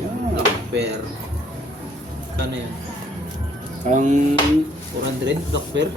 Yan. Black Bear. Kano yun? Ang 400 Black Bear?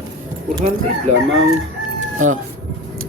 400 lamang. Oh.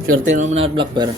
Swerte naman na Black Bear.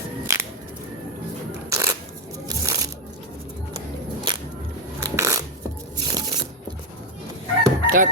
Cut.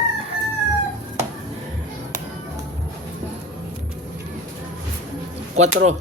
Cuatro.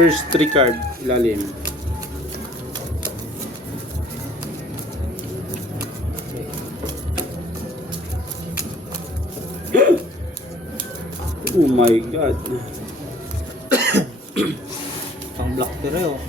First 3 card, ilalim. Oh my God. Pang Black Bear eh oh.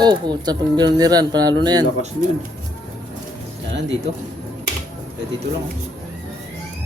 Oh, puta pag binuniran, panalo na yan. Lakas niyan. Yan, nandito. Kaya dito lang oh.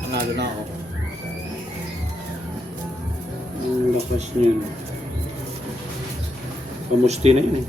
Panalo na ako. Ang lakas niyan. Kamusti na yun eh.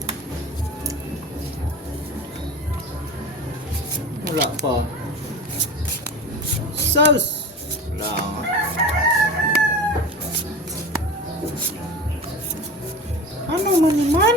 Wala pa. Sauce! Wala nga. Ano man naman?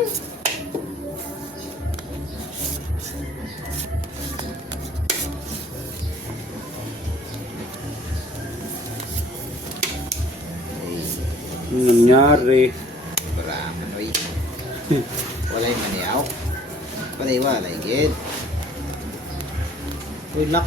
Ano nangyari? Wala manoy. Walay maniaw. Walay gid. Uy, lock.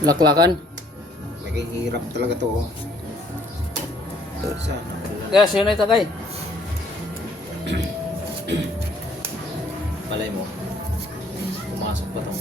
Laklakan. Laging hirap talaga to oh. Sana. Kaya siya na itakay. Malay mo. Pumasok pa to.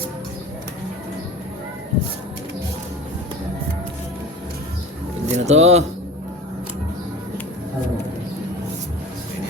Hindi na to.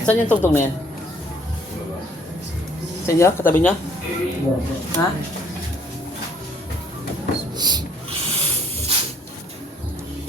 Saan yung tugtog na yan? Sa inyo? Katabi niya? Ha?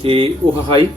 Si Uhakay.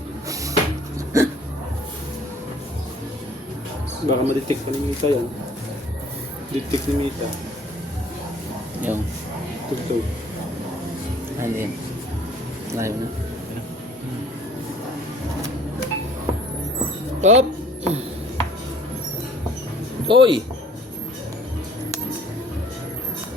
Baka ma-detect pa ni Mita yan. Detect ni Mita. Yung. Tugtog. Ah, hindi yan. Live na. Up! Uy!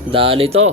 Dali to.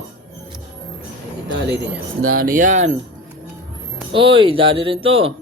Itali din yan. Dali yan. Uy! Dali rin to.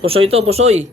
Pusoy to, pusoy.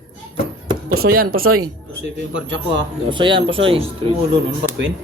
Pusoy yan, pusoy. Kasi ito yung parjak ko ah. Pusoy yan, pusoy. Ang ulo nun, parpin.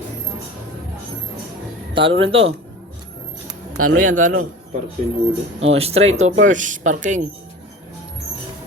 Talo rin to. Talo yan, talo. Parpin ulo. Oh, straight to first, parking.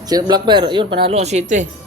Si Black Bear, yun, panalo ang City.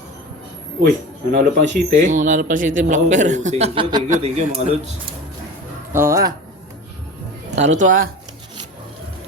Uy, nanalo pang sheet eh. Oh, nanalo pa City, Black Oh, Bear. thank you mga lods. Oh, ah. Talo to, ah.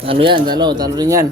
Talo yan, talo rin yan.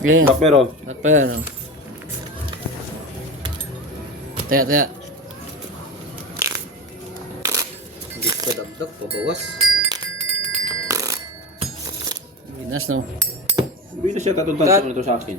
Okay. Black pero, Black Bear. Taya. Hindi ko dagdag, pabawas. Ginas, no? hindi na siya tatutang ito sa akin.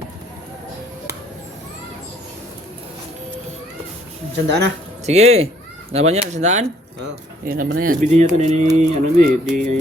Sandaan na. Sige. Laban yan, sandaan. Oo. Yun, laban na yan. Ibili niya ito ni, ano di,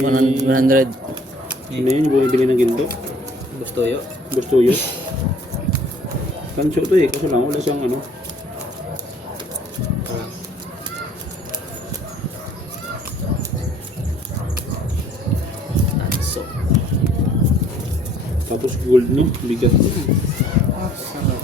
100. ano yun, bumibili ng ginto. Gusto yun. Gusto yun. Kanso ito eh, kaso lang wala siyang ano. Tanso. Tapos gold no, bigat to.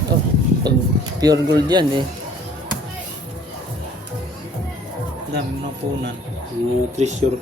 Oh, pag pure gold yan, eh. Dami mo ng punan. Treasure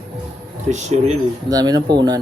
yan eh. Ang dami ng punan.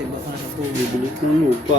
Tiba ka na sa punan. Bibili ng lupa.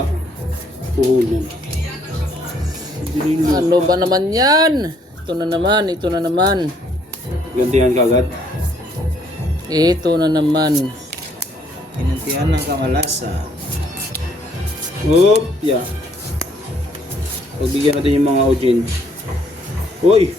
Puhunan. Bibili ng lupa. Ano ba naman yan? Ito na naman. Gantihan ka agad. Ito na naman. Pinantihan ng kamalasan. Oop, yeah. Pagbigyan natin yung mga Ojin. Uy!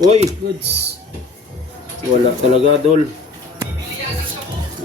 Uy! Goods. Wala talaga, Dol.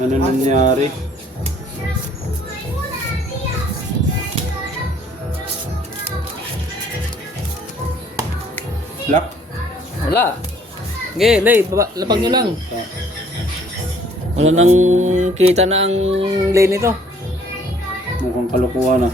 Ano nangyari? Lock? Wala. Okay, lay, lapag nyo lang. Wala nang kita na ang lane nito. Mukhang kalokohan na.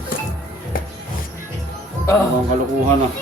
Ang kalukuhan ah.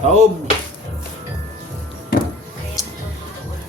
Taob!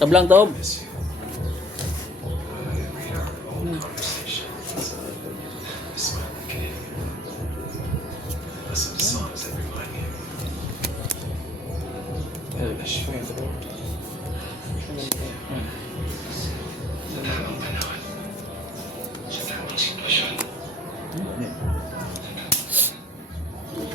Tablang Tob.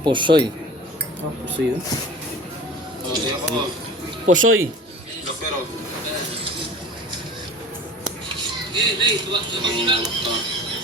Pusoy. Oh, gusto yun. Pusoy.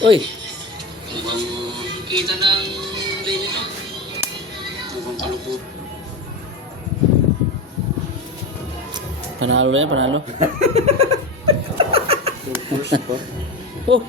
Uy, Kita ng day nito. Mukhang kalupot. panalo yan, panalo. First pa. Oh,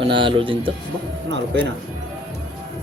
panalo din to. Ba? Nalo pa yun ah.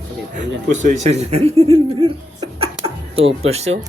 Sige, pwede yan. Pusoy siya dyan. 2 first yun.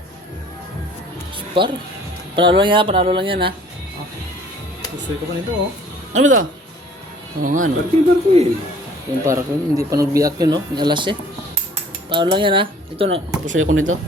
Spar. Panalo lang yan ha. Gusto ko pa nito oh. Ano ba to? Oo nga no. Partibar ko eh. Yung para ko, hindi pa nagbiyak yun no. Yung alas eh. Panalo lang yan ha. Ito na, pusoy ko nito.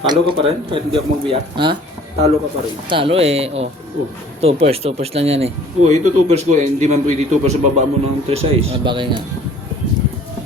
Talo ka pa rin, kahit hindi ako magbiyak. Ha? Talo ka pa rin. Talo eh. Oh. Oh. 2 first lang yan eh. Oh, ito tupers ko eh. Hindi man pwede tupers sa baba mo ng 3 size. Ah, bagay nga.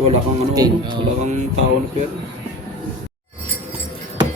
Wala kang ano, King, wala kang tao na pera.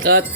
Cut.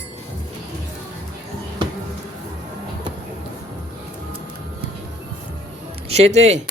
Siete.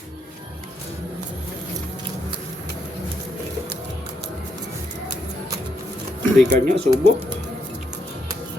Rika niya, subok.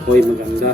Hoy, maganda.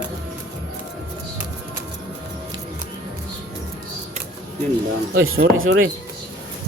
Yun lang. Uy, sorry.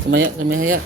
Tumaya.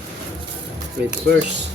Wait, first.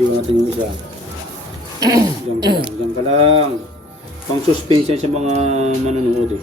Iwan natin yung isa. Diyan ka lang. Pang suspense yan sa mga manonood eh.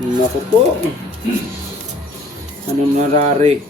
Naku po. Anong narari?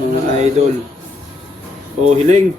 Mga idol. O hiling.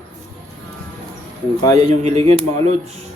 Kung kaya nyong hilingin mga lods.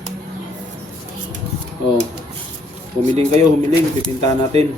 O. Humiling kayo, humiling. Pipintahan natin.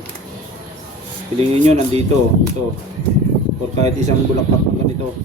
Hilingin nyo, nandito. Ito. Or kahit isang bulaklak ng ganito.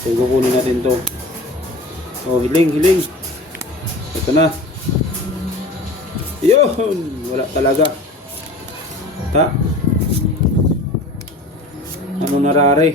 So, kukunin natin to. O, hiling. Ito na. Yun! Wala talaga. Ta. Ano narari?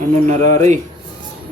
Ano narari?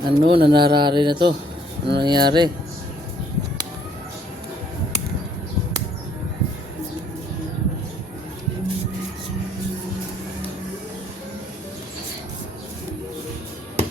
Ano, nanarari na to? Ano nangyari?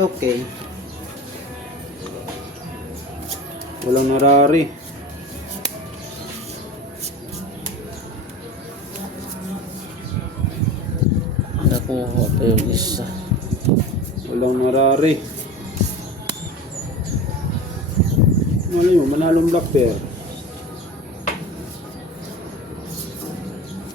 Okay. Walang narari. Nakuha pa yung isa. Walang narari. Malay mo, manalong black pair.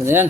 Ano yan?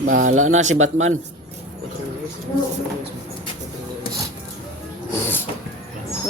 Bahala na si Batman.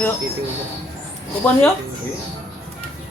Ayo. Bukan niyo?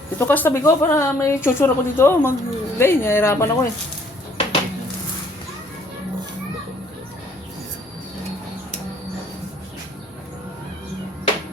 Dito ka sa tabi ko para may chuchur ako dito. Mag-lay. Nahirapan ako eh.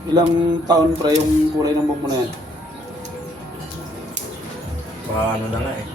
Ilang taon pa yung kulay ng buhok mo na yan? Mga ano na nga eh.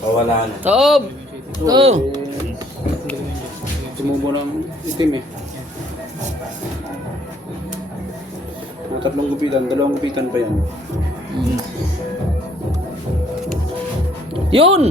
Pawala na. Tob! Ito! Tumubo ng itim eh. Mga 3 gupitan, 2 gupitan pa yan. Yun!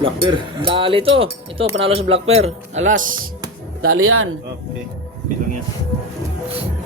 Black bear. Dali to. Ito, panalo sa Black Bear. Alas. Dali yan. Okay. Bilang yan.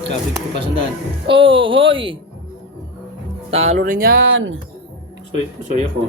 Kapit ko pa sandaan. Oh, hoy! Talo rin yan. Soy ako.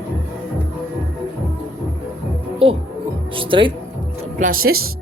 Oh, straight. Pluses.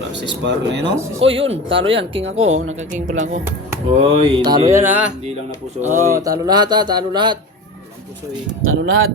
Francis Sparrow na yun, no? Oh, yun. Talo yan. King ako. Nagka-king pala ako. Oy, Talo yan, ha? Hindi lang napusoy. Oh, talo lahat ha. Talo lahat. Walang puso eh. Talo lahat.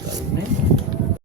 Talo na yun.